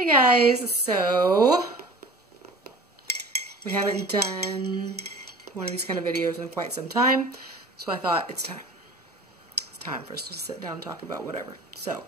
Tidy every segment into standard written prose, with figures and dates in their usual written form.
Hey guys, so we haven't done one of these kind of videos in quite some time, so I thought it's time. It's time for us to sit down and talk about whatever. So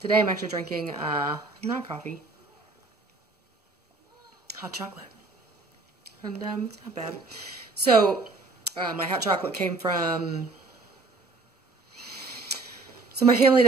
today I'm actually drinking not coffee, hot chocolate, and it's not bad. So my hot chocolate came from, so my family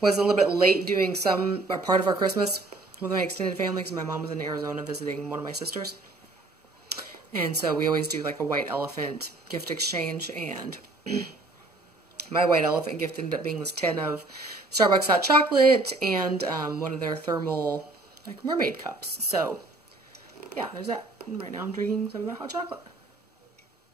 was a little bit late doing part of our Christmas with my extended family because my mom was in Arizona visiting one of my sisters. And so we always do like a white elephant gift exchange, and my white elephant gift ended up being this tin of Starbucks hot chocolate and one of their thermal like mermaid cups. So yeah, there's that. And right now I'm drinking some of that hot chocolate.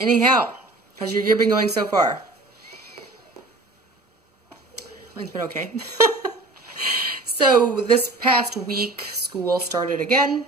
Anyhow, how's your year been going so far? Mine's been okay. So this past week, school started again,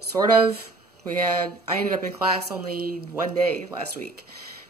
sort of. I ended up in class only one day last week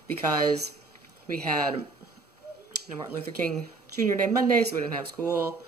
because we had Martin Luther King Jr. Day Monday, so we didn't have school.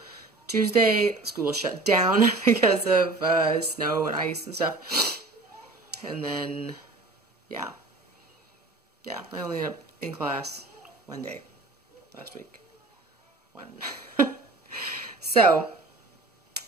Tuesday, school shut down because of snow and ice and stuff. And then, yeah, I only ended up in class one day last week. So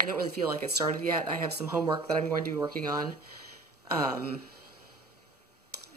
I don't really feel like it started yet. I have some homework that I'm going to be working on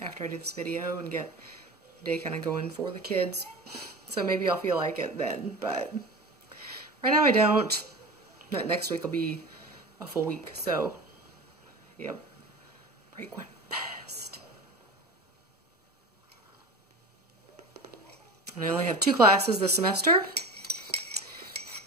after I do this video and get the day kind of going for the kids. So maybe I'll feel like it then, but right now I don't. Next week will be a full week, so yep, break went fast. And I only have 2 classes this semester.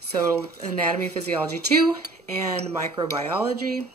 So Anatomy, Physiology 2 and Microbiology.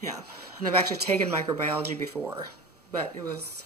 Yeah, and I've actually taken microbiology before, but it was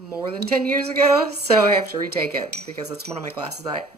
more than 10 years ago, so I have to retake it because it's one of my classes that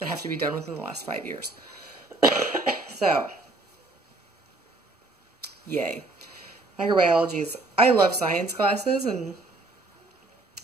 have to be done within the last 5 years. So, yay. Microbiology is, I love science classes and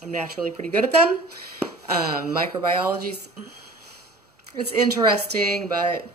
I'm naturally pretty good at them. Microbiology, it's interesting, but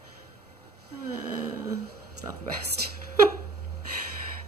it's not the best.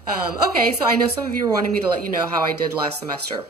Okay, so I know some of you were wanting me to let you know how I did last semester.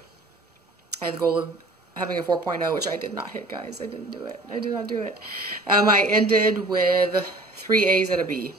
I had the goal of having a 4.0, which I did not hit, guys. I didn't do it. I did not do it. I ended with 3 A's and a B.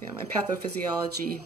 Yeah, my pathophysiology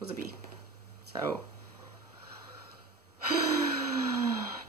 was a B. So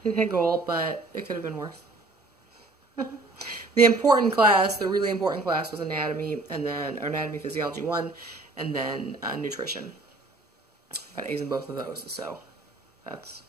didn't hit goal, but it could have been worse. The important class, the really important class, was anatomy, and then anatomy, physiology 1, and then nutrition. Got A's in both of those, so that's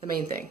the main thing.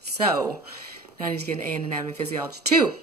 So now I need to get an A in anatomy, physiology 2.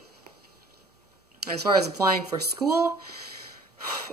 As far as applying for school,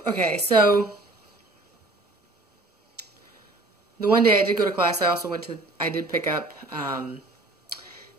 okay, so the one day I did go to class, I did pick up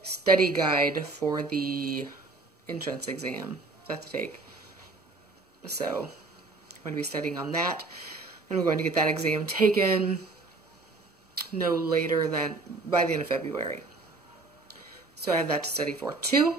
study guide for the entrance exam that I have to take. So I'm going to be studying on that. And we're going to get that exam taken no later than by the end of February. So I have that to study for too.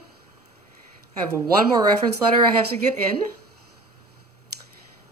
I have one more reference letter I have to get in.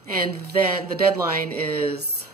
And then the deadline is,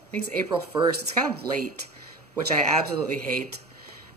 I think it's April 1st. It's kind of late, which I absolutely hate.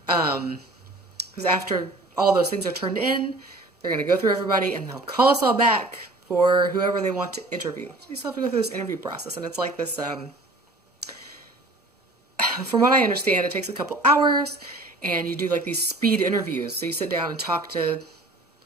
Because after all those things are turned in, they're going to go through everybody and they'll call us all back for whoever they want to interview. So you still have to go through this interview process. And it's like this, from what I understand, it takes a couple hours and you do like these speed interviews. So you sit down and talk to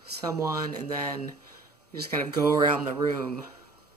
someone and then you just kind of go around the room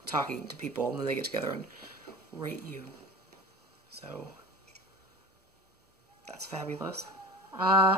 talking to people and then they get together and rate you. So that's fabulous. I'm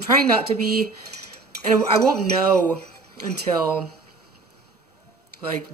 trying not to be, and I won't know until like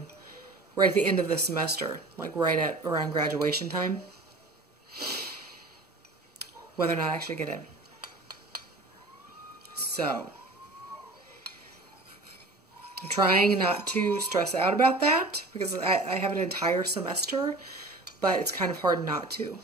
right at the end of the semester, like around graduation time, whether or not I actually get in. So I'm trying not to stress out about that because I have an entire semester, but it's kind of hard not to.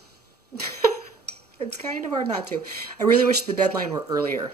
It's kind of hard not to. I really wish the deadline were earlier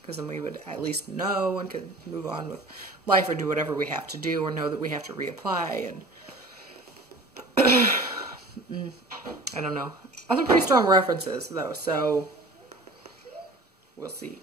because then we would at least know and could move on with life or do whatever we have to do or know that we have to reapply. And I don't know. I have some pretty strong references though, so we'll see.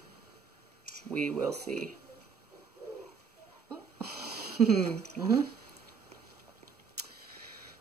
We will see.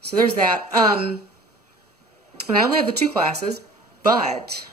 So there's that. And I only have the 2 classes, but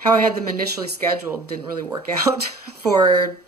how I had them initially scheduled didn't really work out for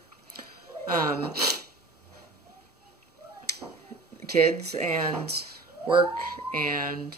kids and work and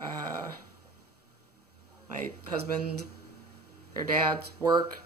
my husband, their dad's work,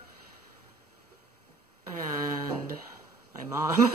and my mom.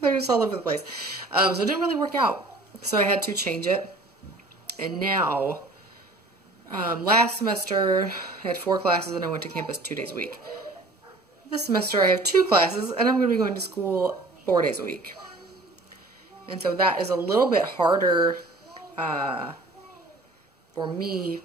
They're just all over the place. So it didn't really work out. So I had to change it. And now, last semester I had 4 classes and I went to campus 2 days a week. This semester I have 2 classes and I'm going to be going to school 4 days a week. And so that is a little bit harder for me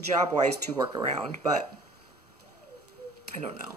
job-wise to work around, but I don't know.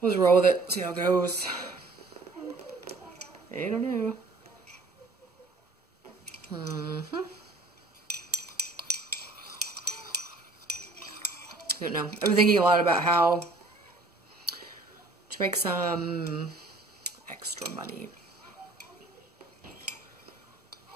We'll just roll with it, see how it goes. I don't know. I don't know. I've been thinking a lot about how to make some extra money.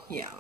Yeah.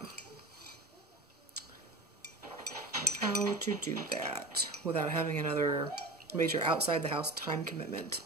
How to do that without having another major outside the house time commitment.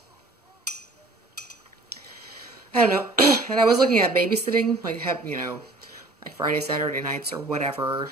I don't know. And I was looking at babysitting, like like Friday, Saturday nights or whatever.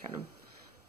Kind of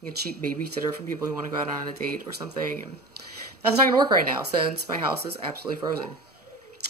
a cheap babysitter for people who want to go out on a date or something. And that's not going to work right now since my house is absolutely frozen.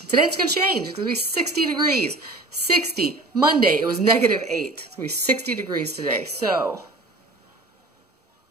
Today it's going to change. It's going to be 60 degrees. 60. Monday it was -8. It's going to be 60 degrees today. So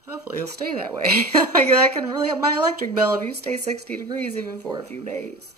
hopefully it'll stay that way. Like, that can really help my electric bill if you stay 60 degrees even for a few days.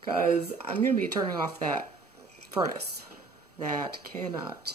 Because I'm going to be turning off that furnace. That cannot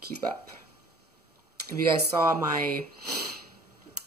keep up. If you guys saw my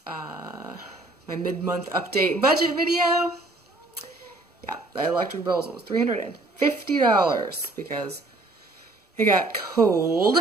my mid-month update budget video, yeah, the electric bill was almost $350 because it got cold.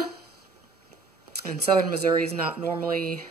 And southern Missouri is not normally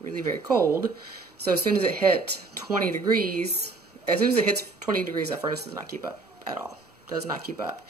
really very cold. So as soon as it hit 20 degrees, as soon as it hits 20 degrees, that furnace does not keep up at all. Does not keep up.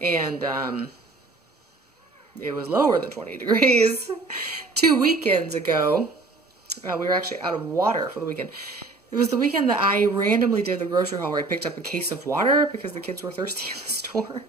And it was lower than 20 degrees. 2 weekends ago, we were actually out of water for the weekend. It was the weekend that I randomly did the grocery haul where I picked up a case of water because the kids were thirsty in the store.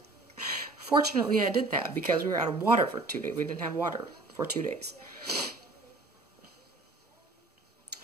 Fortunately, I did that because we were out of water for 2 days. We didn't have water for 2 days.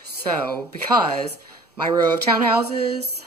So, because my row of townhouses,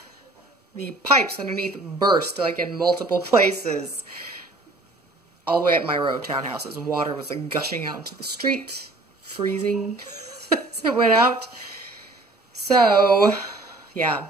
the pipes underneath burst like in multiple places. All the way up my row of townhouses. And water was like gushing out into the street. Freezing as it went out. So, yeah.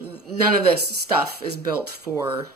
None of this stuff is built for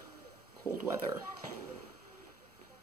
cold weather.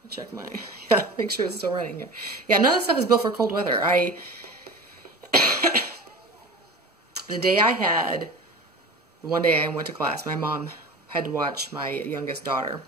Check my, yeah, make sure it's still running here. Yeah, none of this stuff is built for cold weather. The day I had, one day I went to class, my mom had to watch my youngest daughter.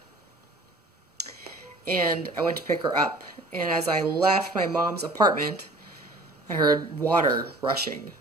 And I went to pick her up. And as I left my mom's apartment, I heard water rushing.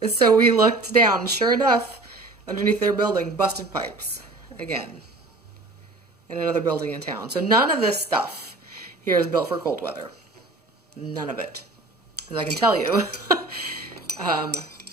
And so we looked down, and sure enough, underneath their building, busted pipes again. In another building in town. So none of this stuff here is built for cold weather. None of it. As I can tell you.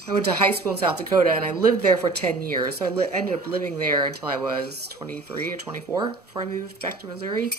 I went to high school in South Dakota and I lived there for 10 years. So I ended up living there until I was 23 or 24 before I moved back to Missouri.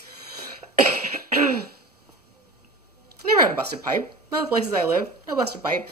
Never had a busted pipe. None of the places I live, no busted pipe.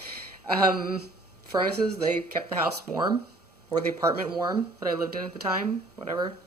Furnaces, they kept the house warm. Or the apartment warm that I lived in at the time. Whatever.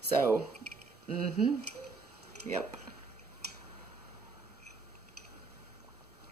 So, yep.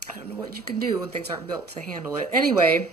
I don't know what you can do when things aren't built to handle it. Anyway,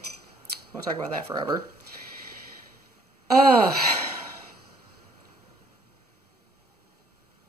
We'll talk about that forever.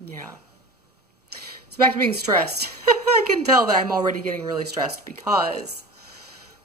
Yeah. So back to being stressed. I can tell that I'm already getting really stressed because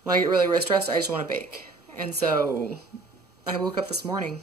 when I get really, really stressed, I just want to bake. And so I woke up this morning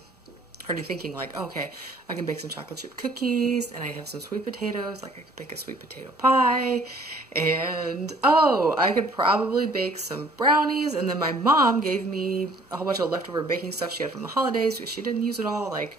already thinking like, okay, I can bake some chocolate chip cookies and I have some sweet potatoes. Like I could bake a sweet potato pie and oh, I could probably bake some brownies. And then my mom gave me a whole bunch of leftover baking stuff she had from the holidays because she didn't use it all. Like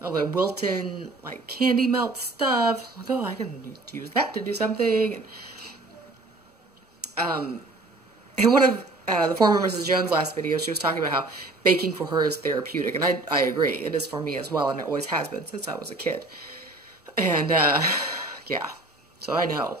all the Wilton like candy melt stuff. I'm like, oh, I can use that to do something. And one of the former Mrs. Jones' last video, she was talking about how baking for her is therapeutic. And I agree. It is for me as well. And it always has been since I was a kid. And yeah, so I know.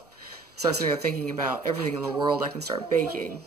So I was sitting there thinking about everything in the world I can start baking.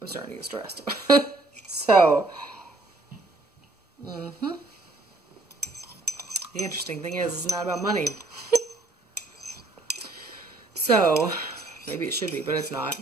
I'm starting to get stressed. So, the interesting thing is, it's not about money. So, maybe it should be, but it's not.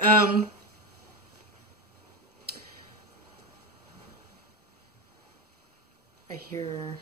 I hear,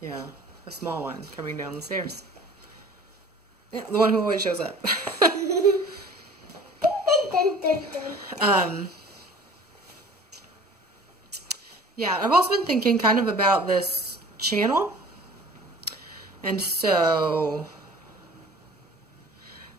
yeah, a small one coming down the stairs. Yeah, the one who always shows up. Yeah, I've also been thinking kind of about this channel. And so,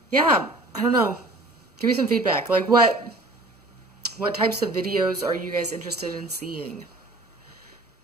yeah, I don't know. Give me some feedback. Like what types of videos are you guys interested in seeing?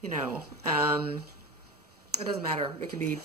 You know, it doesn't matter. It could be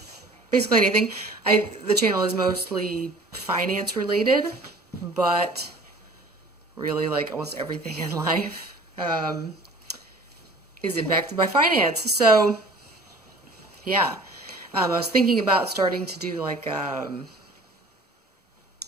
basically anything. The channel is mostly finance related, but really like almost everything in life is impacted by finance. So yeah, I was thinking about starting to do like a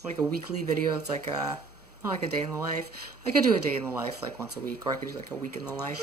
weekly video. It's like not like a day in the life. I could do a day in the life like once a week, or I could do like a week in the life,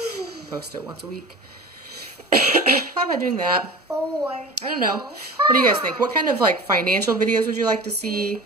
post it once a week. How am I doing that? I don't know. What do you guys think? What kind of like financial videos would you like to see?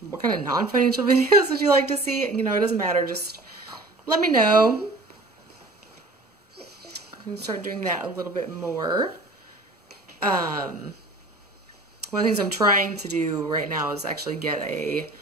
What kind of non-financial videos would you like to see? You know, it doesn't matter. Just let me know. I'm going to start doing that a little bit more. One of the things I'm trying to do right now is actually get a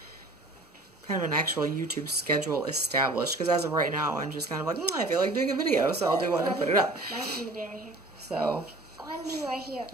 kind of an actual YouTube schedule established. Because as of right now, I'm just kind of like, I feel like doing a video, so I'll do one and put it up. Mine's gonna be right here. So. Mine's gonna be right here.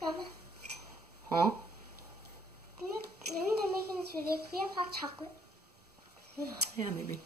Mama. Huh? When they're making this video, can we have hot chocolate? Yeah, maybe.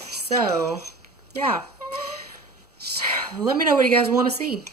So, yeah. Let me know what you guys want to see.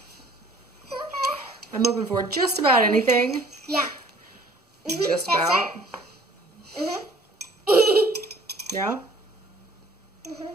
I'm open for just about anything. Yeah. Just about. Yeah? Why do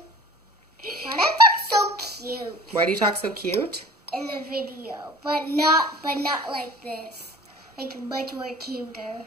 I talk so cute Why do you talk so cute? in the video? But not like this. Like much more cuter.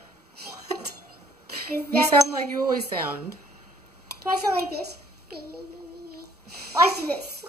What? You sound like you always sound. Do I sound like this? Watch this.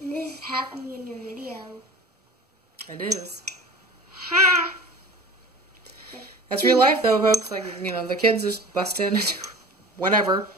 And this is happening in your video. It is. Ha! That's real life though, folks. Like, you know, the kids just bust in whenever.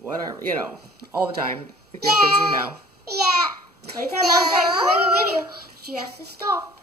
Whatever, you know, all the time. If your kids, you know. Yeah. Every time I'm trying to make a video, she has to stop.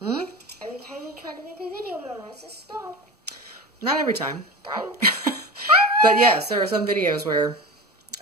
Every time you try to make a video, Mama has to stop. Not every time. But yes, there are some videos where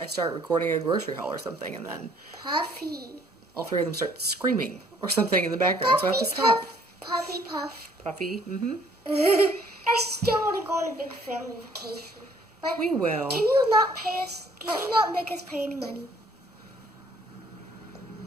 I start recording a grocery haul or something, and then Puffy. all three of them start screaming or something in the background, so I have to stop. Puffy Puff. Puffy, I still want to go on a big family vacation. But we will. Can you not pay us? Can you not make us pay any money?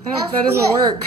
That doesn't work.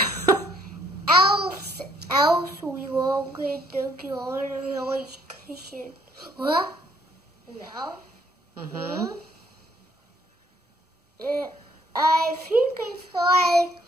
Else we won't get to go on a vacation. What? No. I think it's like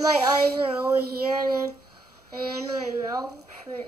my eyes are over here, and then my mouth is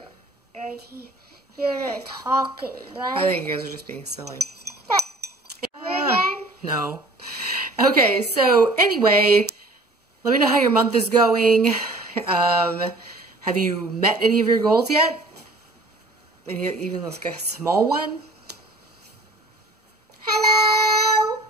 right here, and I'm talking. Right? I think you guys are just being silly. Again? No. Okay, so anyway, let me know how your month is going. Have you met any of your goals yet? And even like a small one. Hello.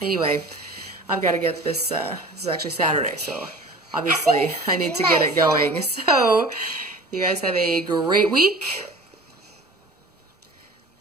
Anyway, I've got to get this. This is actually Saturday, so obviously I need to get it going. So you guys have a great week.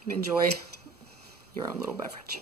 And enjoy your own little beverage.